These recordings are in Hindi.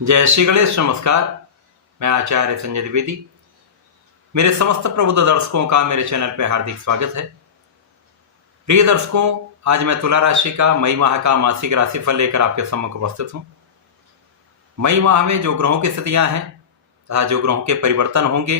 जय श्री गणेश। नमस्कार। मैं आचार्य संजय द्विवेदी। मेरे समस्त प्रबुद्ध दर्शकों का मेरे चैनल पर हार्दिक स्वागत है। प्रिय दर्शकों, आज मैं तुला राशि का मई माह का मासिक राशिफल लेकर आपके सम्मुख उपस्थित हूँ। मई माह में जो ग्रहों की स्थितियां हैं तथा जो ग्रहों के परिवर्तन होंगे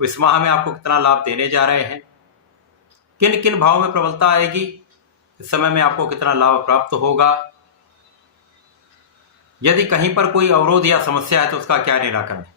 वो इस माह में आपको कितना लाभ देने जा रहे हैं, किन किन भावों में प्रबलता आएगी, इस समय में आपको कितना लाभ प्राप्त होगा, यदि कहीं पर कोई अवरोध या समस्या है तो उसका क्या निराकरण है,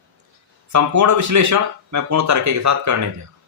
संपूर्ण विश्लेषण मैं पूर्ण तरीके के साथ करने जा रहा हूं।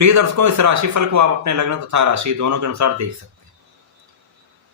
प्रिय दर्शकों, इस राशिफल को आप अपने लग्न तथा राशि दोनों के अनुसार देख सकते हैं।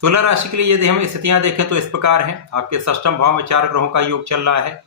तुला राशि के लिए यदि हम स्थितियां देखें तो इस प्रकार हैं। आपके षष्ठम भाव में 4 ग्रहों का योग चल रहा है,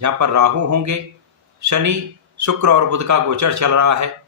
जहां पर राहु होंगे, शनि, शुक्र और बुध का गोचर चल रहा है।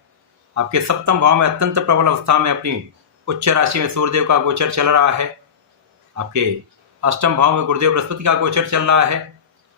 आपके सप्तम भाव में अत्यंत प्रबल अवस्था में अपनी उच्च राशि में सूर्यदेव का गोचर चल रहा है। आपके अष्टम भाव में गुरुदेव बृहस्पति का गोचर चल रहा है।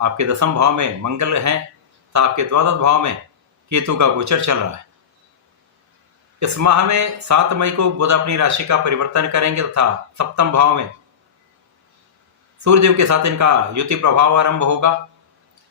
आपके दसम भाव में मंगल हैं तथा आपके द्वादश भाव में केतु का गोचर चल रहा है। इस माह में 7 मई को बुध अपनी राशि का परिवर्तन करेंगे तथा सप्तम भाव में सूर्यदेव के साथ इनका युति प्रभाव आरंभ होगा।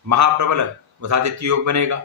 महाप्रबल बुधादित्य योग बनेगा।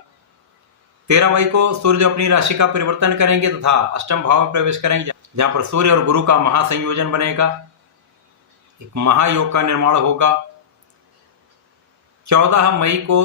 13 मई को सूर्यदेव अपनी राशि का परिवर्तन करेंगे तथा अष्टम भाव में प्रवेश करेंगे, जहां पर सूर्य और गुरु का महासंयोजन बनेगा। एक महायोग का निर्माण होगा। 14 मई को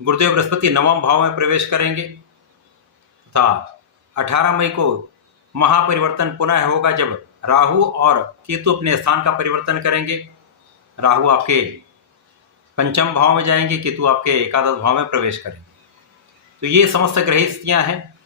गुरुदेव बृहस्पति नवम भाव में प्रवेश करेंगे तथा 18 मई को महापरिवर्तन पुनः होगा, जब राहु और केतु अपने स्थान का परिवर्तन करेंगे। राहु आपके पंचम भाव में जाएंगे, केतु आपके एकादश भाव में प्रवेश करेंगे। तो ये समस्त ग्रह स्थितियां हैं।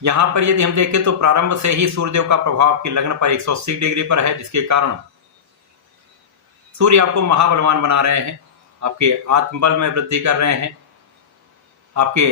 यहां पर यदि हम देखें तो प्रारंभ से ही सूर्यदेव का प्रभाव आपके लग्न पर 180 डिग्री पर है, जिसके कारण सूर्य आपको महाबलवान बना रहे हैं, आपके आत्मबल में वृद्धि कर रहे हैं। आपके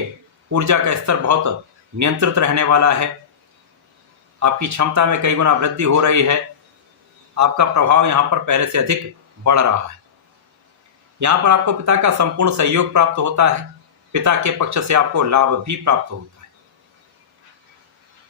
ऊर्जा का स्तर बहुत नियंत्रित रहने वाला है। आपकी क्षमता में कई गुना वृद्धि हो रही है। आपका प्रभाव यहाँ पर पहले से अधिक बढ़ रहा है। यहाँ पर आपको पिता का संपूर्ण सहयोग प्राप्त होता है। पिता के पक्ष से आपको लाभ भी प्राप्त होता है।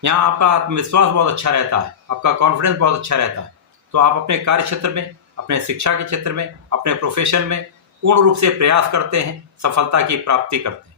यहाँ आपका आत्मविश्वास बहुत अच्छा रहता है, आपका कॉन्फिडेंस बहुत अच्छा रहता है। तो आप अपने कार्य क्षेत्र में, अपने शिक्षा के क्षेत्र में, अपने प्रोफेशन में पूर्ण रूप से प्रयास करते हैं, सफलता की प्राप्ति करते हैं।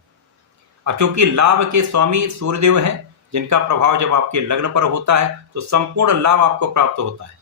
अब क्योंकि लाभ के स्वामी सूर्यदेव हैं, जिनका प्रभाव जब आपके लग्न पर होता है तो संपूर्ण लाभ आपको प्राप्त होता है।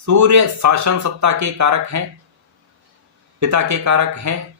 सूर्य शासन सत्ता के कारक हैं, पिता के कारक हैं,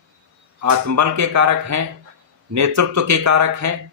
आत्मबल के कारक हैं, नेतृत्व के कारक हैं,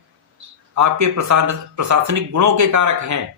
आपके प्रशासनिक गुणों के कारक हैं।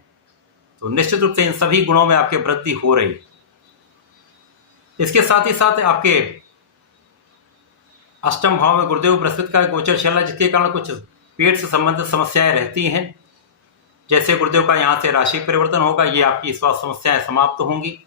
तो निश्चित रूप से इन सभी गुणों में आपके वृद्धि हो रही है। इसके साथ ही साथ आपके अष्टम भाव में गुरुदेव बृहस्पति का गोचर चल रहा है, जिसके कारण कुछ पेट से संबंधित समस्याएं रहती हैं। जैसे गुरुदेव का यहाँ से राशि परिवर्तन होगा, ये आपकी स्वास्थ्य समस्याएं समाप्त होंगी।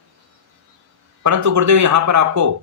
परंतु गुरुदेव यहाँ पर आपको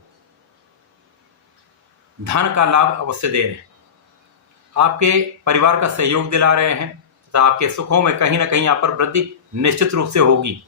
धन का लाभ अवश्य दे रहे हैं, आपके परिवार का सहयोग दिला रहे हैं तथा आपके सुखों में कहीं ना कहीं यहाँ पर वृद्धि निश्चित रूप से होगी।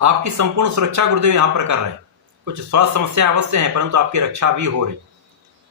आपकी संपूर्ण सुरक्षा गुरुदेव यहाँ पर कर रहे हैं। कुछ स्वास्थ्य समस्या अवश्य है, परंतु आपकी रक्षा भी हो रही।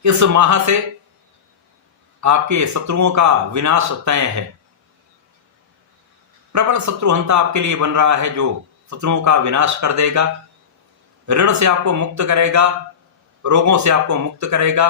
इस माह से आपके शत्रुओं का विनाश तय है। प्रबल शत्रुहंता आपके लिए बन रहा है, जो शत्रुओं का विनाश कर देगा, ऋण से आपको मुक्त करेगा, रोगों से आपको मुक्त करेगा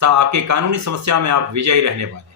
तथा आपकी कानूनी समस्या में आप विजयी रहने वाले हैं।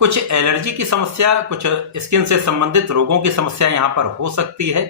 कुछ एलर्जी की समस्या, कुछ स्किन से संबंधित रोगों की समस्या यहाँ पर हो सकती है।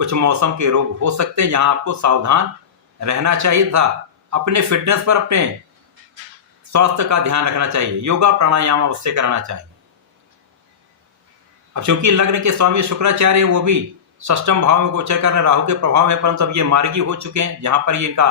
कुछ मौसम के रोग हो सकते हैं, यहाँ आपको सावधान रहना चाहिए था। अपने फिटनेस पर, अपने स्वास्थ्य का ध्यान रखना चाहिए। योगा प्राणायाम अवश्य कराना चाहिए। अब चूंकि लग्न के स्वामी शुक्राचार्य वो भी षष्ठम भाव में गोचर कर रहे राहु के प्रभाव में, परंतु अब ये मार्गी हो चुके हैं, जहां पर ये इनका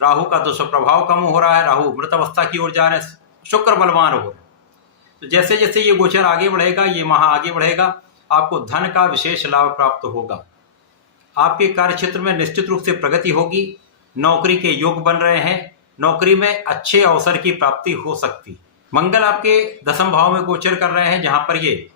राहु का दुष्प्रभाव कम हो रहा है। राहु मृत अवस्था की ओर जा रहे हैं, शुक्र बलवान हो रहे हैं। तो जैसे जैसे ये गोचर आगे बढ़ेगा, ये माह आगे बढ़ेगा, आपको धन का विशेष लाभ प्राप्त होगा। आपके कार्य क्षेत्र में निश्चित रूप से प्रगति होगी। नौकरी के योग बन रहे हैं, नौकरी में अच्छे अवसर की प्राप्ति हो सकती। मंगल आपके दसम भाव में गोचर कर रहे हैं, जहां पर ये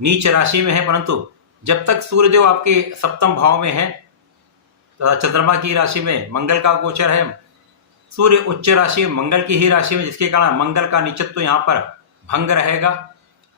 नीच राशि में है, परंतु जब तक सूर्यदेव आपके सप्तम भाव में है तथा चंद्रमा की राशि में मंगल का गोचर है, सूर्य उच्च राशि मंगल की ही राशि में, जिसके कारण मंगल का नीचत्व यहाँ पर भंग रहेगा।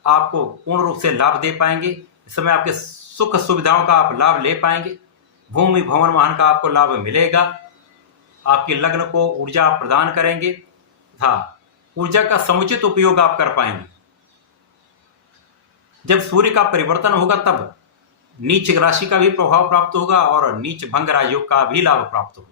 आपको पूर्ण रूप से लाभ दे पाएंगे। इस समय आपके सुख सुविधाओं का आप लाभ ले पाएंगे। भूमि भवन वाहन का आपको लाभ मिलेगा। आपके लग्न को ऊर्जा प्रदान करेंगे तथा ऊर्जा का समुचित उपयोग आप कर पाएंगे। जब सूर्य का परिवर्तन होगा तब नीच राशि का भी प्रभाव प्राप्त होगा और नीच भंग राजयोग का भी लाभ प्राप्त होगा।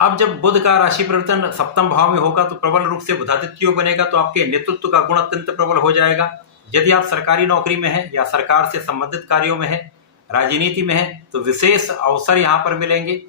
अब जब बुध का राशि परिवर्तन सप्तम भाव में होगा तो प्रबल रूप से बुधादित्य योग बनेगा, तो आपके नेतृत्व का गुण अत्यंत प्रबल हो जाएगा। यदि आप सरकारी नौकरी में हैं या सरकार से संबंधित कार्यों में हैं, राजनीति में हैं, तो विशेष अवसर यहाँ पर मिलेंगे।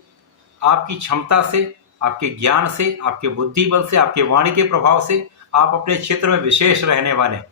आपकी क्षमता से, आपके ज्ञान से, आपके बुद्धि बल से, आपके वाणी के प्रभाव से आप अपने क्षेत्र में विशेष रहने वाले हैं,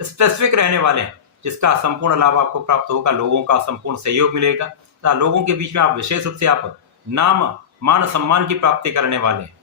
स्पेसिफिक रहने वाले हैं, जिसका संपूर्ण लाभ आपको प्राप्त होगा। लोगों का संपूर्ण सहयोग मिलेगा तथा लोगों के बीच में आप विशेष रूप से आप नाम मान सम्मान की प्राप्ति करने वाले हैं।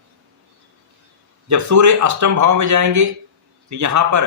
जब सूर्य अष्टम भाव में जाएंगे तो यहाँ पर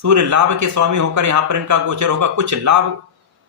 सूर्य लाभ के स्वामी होकर यहाँ पर इनका गोचर होगा। कुछ लाभ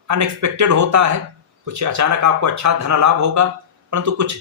अनएक्सपेक्टेड होता है, कुछ अचानक आपको अच्छा धन लाभ होगा, परंतु कुछ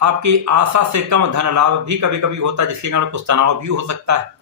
आपकी आशा से कम धन लाभ भी कभी कभी होता है, जिसके कारण कुछ तनाव भी हो सकता है।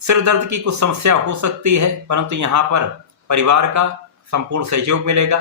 सिर दर्द की कुछ समस्या हो सकती है, परंतु यहाँ पर परिवार का संपूर्ण सहयोग मिलेगा।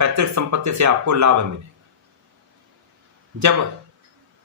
पैतृक संपत्ति से आपको लाभ मिलेगा। जब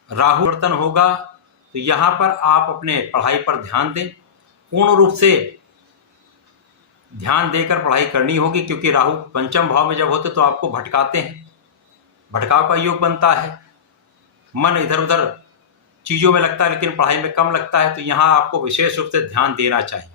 राहु परिवर्तन होगा तो यहाँ पर आप अपने पढ़ाई पर ध्यान दें, पूर्ण रूप से ध्यान देकर पढ़ाई करनी होगी, क्योंकि राहु पंचम भाव में जब होते तो आपको भटकाते हैं, भटकाव का योग बनता है। मन इधर उधर चीज़ों में लगता है लेकिन पढ़ाई में कम लगता है, तो यहाँ आपको विशेष रूप से ध्यान देना चाहिए।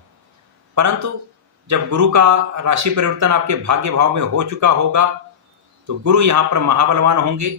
परंतु जब गुरु का राशि परिवर्तन आपके भाग्य भाव में हो चुका होगा तो गुरु यहाँ पर महाबलवान होंगे,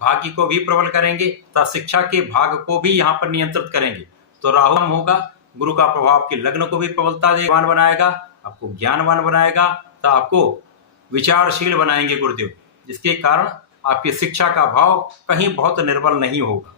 भाग्य को भी प्रबल करेंगे तथा शिक्षा के भाग को भी यहाँ पर नियंत्रित करेंगे। तो राहु होगा, गुरु का प्रभाव आपके लग्न को भी प्रबलता देवान बनाएगा, आपको ज्ञानवान बनाएगा तथा आपको विचारशील बनाएंगे गुरुदेव, जिसके कारण आपकी शिक्षा का भाव कहीं बहुत निर्बल नहीं होगा।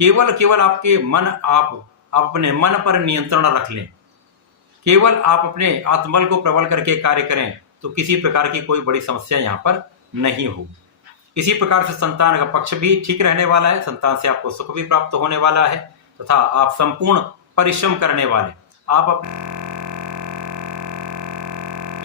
केवल आपके मन आप अपने मन पर नियंत्रण रख लें, केवल आप अपने आत्मबल को प्रबल करके कार्य करें तो किसी प्रकार की कोई बड़ी समस्या यहाँ पर नहीं होगी। इसी प्रकार से संतान का पक्ष भी ठीक रहने वाला है, संतान से आपको सुख भी प्राप्त होने वाला है तथा आप संपूर्ण परिश्रम करने वाले। आप अपने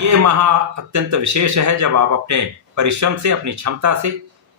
ये महा अत्यंत विशेष है जब आप अपने परिश्रम से, अपनी क्षमता से,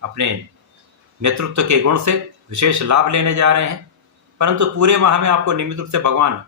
अपने नेतृत्व के गुण से विशेष लाभ लेने जा रहे हैं। परंतु पूरे माह में आपको नियमित रूप से भगवान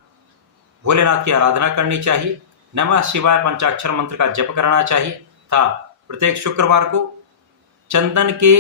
भोलेनाथ की आराधना करनी चाहिए, नमः शिवाय पंचाक्षर मंत्र का जप करना चाहिए तथा प्रत्येक शुक्रवार को चंदन के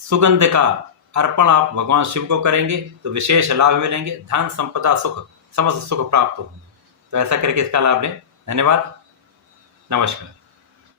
सुगंध का अर्पण आप भगवान शिव को करेंगे तो विशेष लाभ मिलेंगे, धन संपदा सुख समस्त सुख प्राप्त होंगे। तो ऐसा करके इसका लाभ लें। धन्यवाद, नमस्कार।